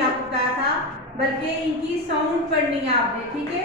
नहीं आपको बताया था, बल्कि इनकी साउंड पढ़नी है आपने, ठीक है,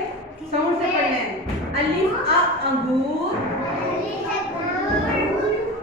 साउंड से पढ़ना है। अलिफ अ अंगूर,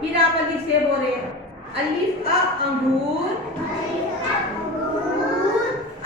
फिर आप अलिफ से बोले, अलिफ अ अंगूर,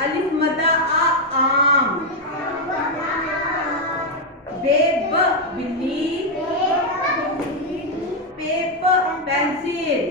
अलिफ मदा आ आम, बे ब बिल्ली, पे प पेंसिल।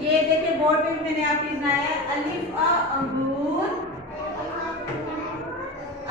ये देखिए बोर्ड पे भी मैंने आपको बनाया है, अलिफ अ अंगूर,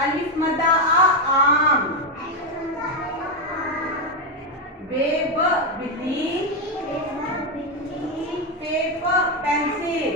अलिफ मदा आ आम, बे ब बिल्ली, पे प पेंसिल।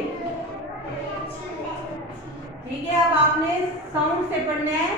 ठीक है, अब आपने साउंड से पढ़ना है।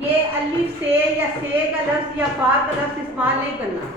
ये अलिफ से या से का लफ्ज या फा का लफ्ज इस्तेमाल नहीं करना।